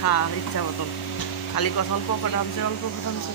খা ইচ্ছা মতন খালি কথা অল্প কথা আনছে অল্প কথা আনছে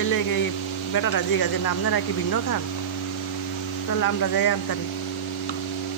এলে এই বেটাটা জিগা যে আপনারা কি ভিন্ন খান তাহলে আমরা যাই আনতারি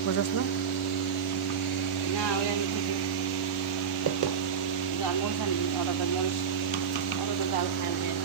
বুঝাস না না ওই আমি থেকে জাল মরিচ আনি ওরা তো মরিচ ওরা তো জাল খায় না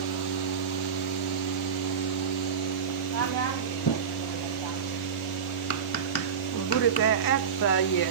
বুড়িতে একটা ইয়ে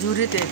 ঝুড়িতে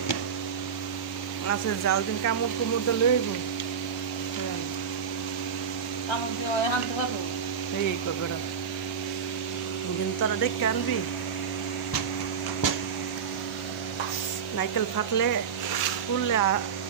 আছে জাল দিন কামড় কুমড়তে লইব এই করবে না দিন তোরা দেখে আনবি নাইকেল ফাটলে পুড়লে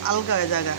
আলগা হয়ে জায়গা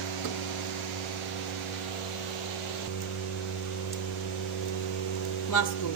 মাছ কো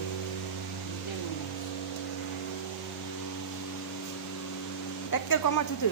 একটা কমা চুতে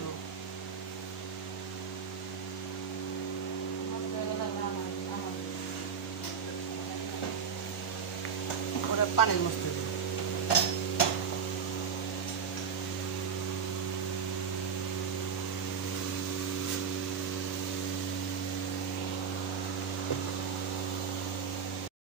ওরা পানির মস্ত